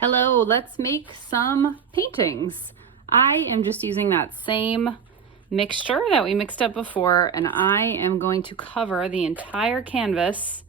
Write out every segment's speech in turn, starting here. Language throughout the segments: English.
Hello, let's make some paintings. I am just using that same mixture that we mixed up before, and I am going to cover the entire canvas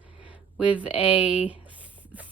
with a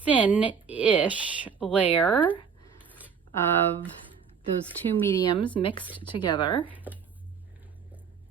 thin-ish layer of those two mediums mixed together.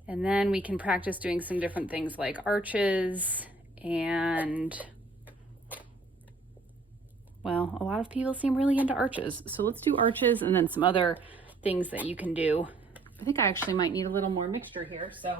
And then we can practice doing some different things like arches and, well, a lot of people seem really into arches. So let's do arches and then some other things that you can do. I think I actually might need a little more mixture here. So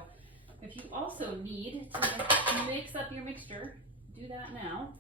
if you also need to mix up your mixture, do that now.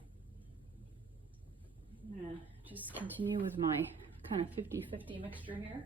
I'm gonna just continue with my kind of 50-50 mixture here.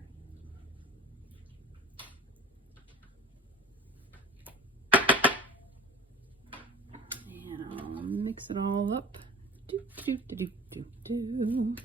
And I'll mix it all up. Do, do, do, do, do, do.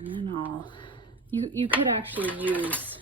And then you could actually use,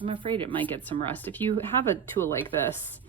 I'm afraid it might get some rust. If you have a tool like this,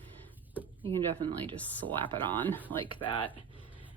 you can definitely just slap it on like that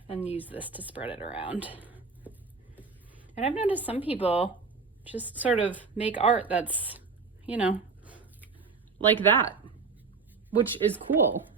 and use this to spread it around. And I've noticed some people just sort of make art that's, you know, like that, which is cool.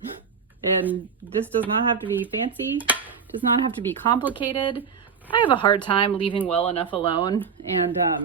And this does not have to be fancy, does not have to be complicated. I have a hard time leaving well enough alone, and I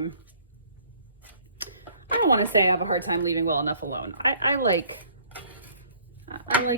don't want to say I have a hard time leaving well enough alone. I like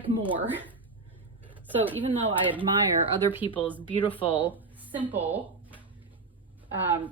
more. So even though I admire other people's beautiful, simple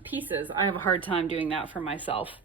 pieces, I have a hard time doing that for myself.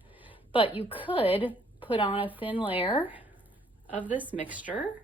But you could put on a thin layer of this mixture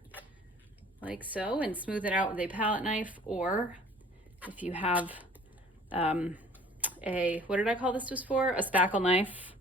like so and smooth it out with a palette knife, or if you have what did I call this before? A spackle knife.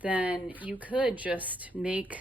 Then you could just make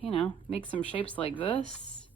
some shapes like this.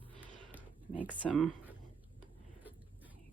You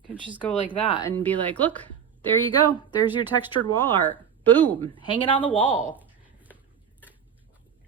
could just go like that and be like, look, there you go. There's your textured wall art. Boom, hang it on the wall.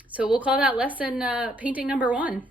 So we'll call that lesson painting number 1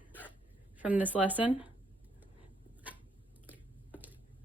from this lesson.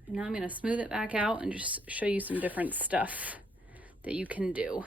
And now I'm going to smooth it back out and just show you some different stuff that you can do.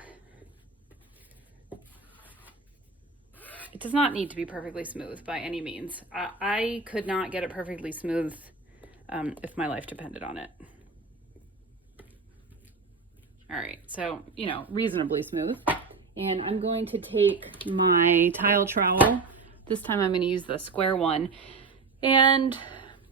It does not need to be perfectly smooth by any means. I could not get it perfectly smooth if my life depended on it. All right, so, reasonably smooth. And I'm going to take my tile trowel. This time I'm going to use the square one. And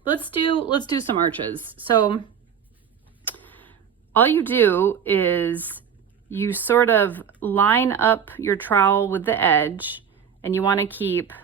let's do some arches. So all you do is you sort of line up your trowel with the edge, and you want to keep,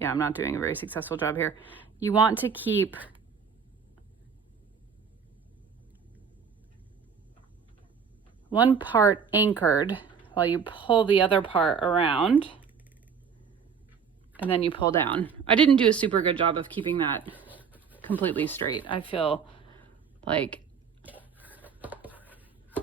I'm not doing a very successful job here. You want to keep one part anchored while you pull the other part around, and then you pull down. I didn't do a super good job of keeping that completely straight. I feel like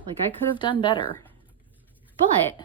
I could have done better, but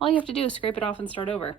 all you have to do is scrape it off and start over.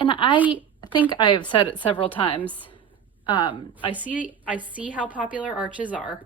And I think I have said it several times. I see how popular arches are.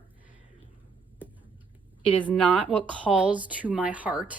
It is not what calls to my heart,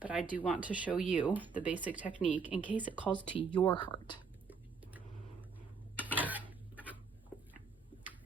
but I do want to show you the basic technique in case it calls to your heart.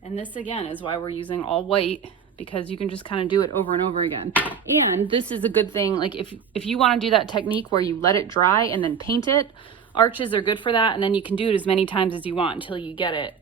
And this again is why we're using all white, because you can just kind of do it over and over again. And this is a good thing, like if you want to do that technique where you let it dry and then paint it, arches are good for that, and then you can do it as many times as you want until you get it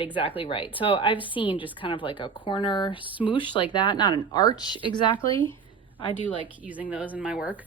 exactly right. So I've seen just kind of like a corner smoosh like that, not an arch exactly. I do like using those in my work.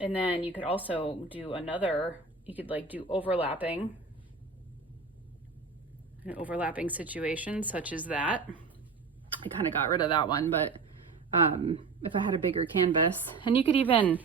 And then you could also do do overlapping. An overlapping situation such as that. I kind of got rid of that one, but if I had a bigger canvas, and you could even,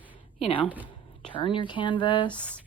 turn your canvas.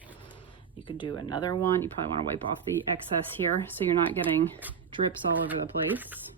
You could do another one. You probably want to wipe off the excess here so you're not getting drips all over the place.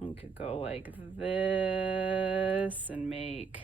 You could go like this and make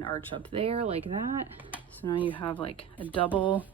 an arch up there like that. So now you have like a double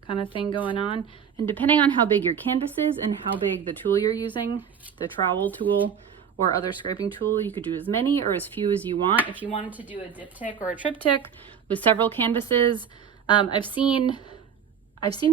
kind of thing going on. And depending on how big your canvas is and how big the tool you're using, the trowel tool or other scraping tool, you could do as many or as few as you want. If you wanted to do a diptych or a triptych with several canvases, I've seen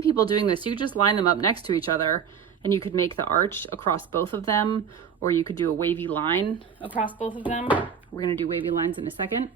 people doing this. You could just line them up next to each other and you could make the arch across both of them, or you could do a wavy line across both of them. We're gonna do wavy lines in a second.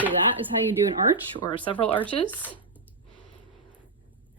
So that is how you do an arch or several arches.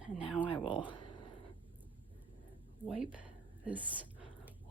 And now I will wipe this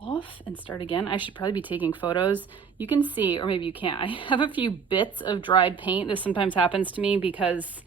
off and start again. I should probably be taking photos. You can see, or maybe you can't, I have a few bits of dried paint. This sometimes happens to me because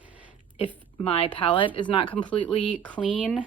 if my palette is not completely clean,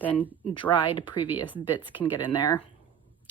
then dried previous bits can get in there.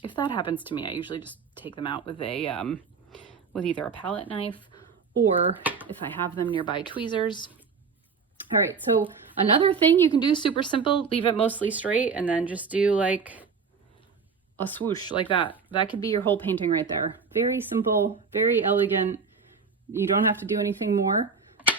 If that happens to me, I usually just take them out with a with either a palette knife, or if I have them nearby, tweezers. All right, so another thing you can do, super simple, leave it mostly straight and then just do like a swoosh like that. That could be your whole painting right there. Very simple, very elegant. You don't have to do anything more.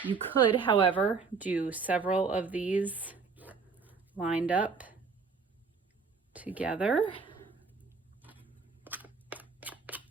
You could, however, do several of these lined up together.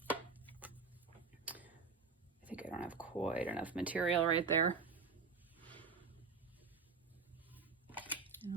I think I don't have quite enough material right there.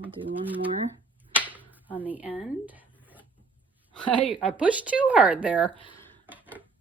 I'll do one more on the end. I pushed too hard there.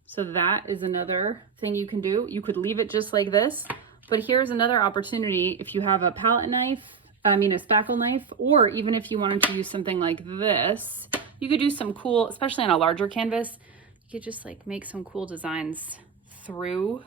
So that is another thing you can do. You could leave it just like this, but here's another opportunity. If you have a palette knife, a spackle knife, or even if you wanted to use something like this, you could do some cool, especially on a larger canvas, you could just like make some cool designs through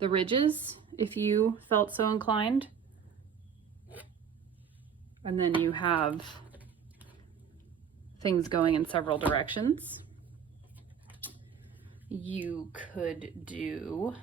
the ridges if you felt so inclined. And then you have things going in several directions. You could do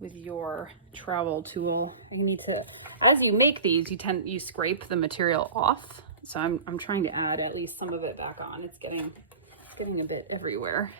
with your trowel tool, you need to, as you make these, you scrape the material off. So I'm trying to add at least some of it back on. It's getting a bit everywhere.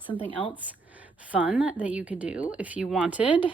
Something else fun that you could do if you wanted,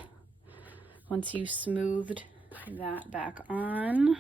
once you smoothed that back on,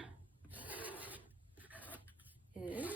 is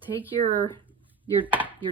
take your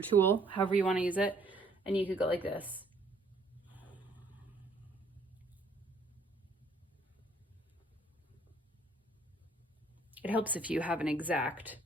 tool, however you want to use it, and you could go like this. It helps if you have an exact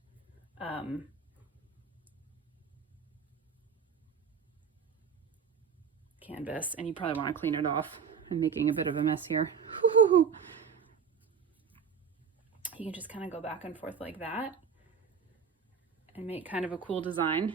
canvas, and you probably want to clean it off. I'm making a bit of a mess here. You can just kind of go back and forth like that and make kind of a cool design.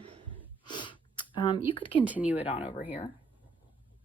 You could continue it on over here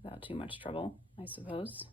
without too much trouble, I suppose.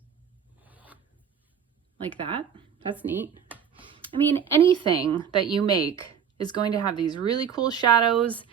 Like that. That's neat. I mean, anything that you make is going to have these really cool shadows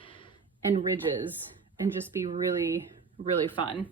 and ridges and just be really, really fun.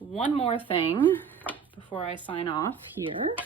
One more thing before I sign off here.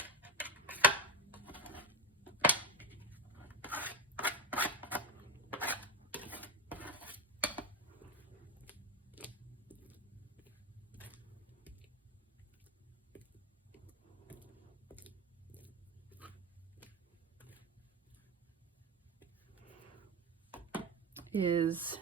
Is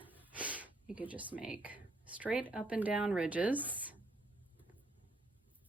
you could just make straight up and down ridges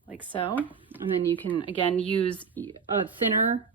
like so, and then you can again use a thinner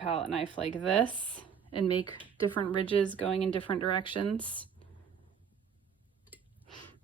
palette knife like this and make different ridges going in different directions.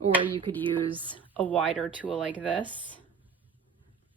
Or you could use a wider tool like this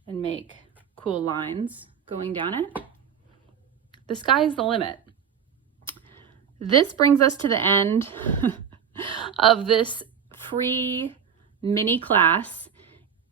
and make cool lines going down it. The sky is the limit. This brings us to the end of this free mini class.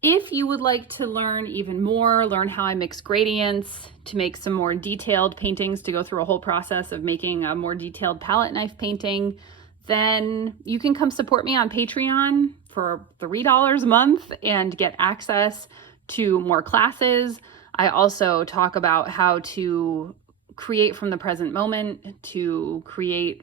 If you would like to learn even more, learn how I mix gradients to make some more detailed paintings, to go through a whole process of making a more detailed palette knife painting, then you can come support me on Patreon for $3 a month and get access to more classes. I also talk about how to create from the present moment, to create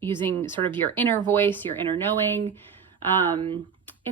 using sort of your inner voice, your inner knowing. And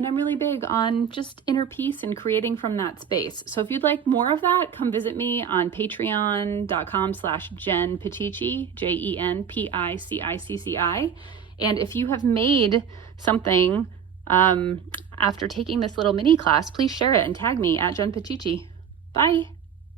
I'm really big on just inner peace and creating from that space. So if you'd like more of that, come visit me on patreon.com/Jen Picicci, JenPicicci. And if you have made something after taking this little mini class, please share it and tag me at Jen Picicci. Bye.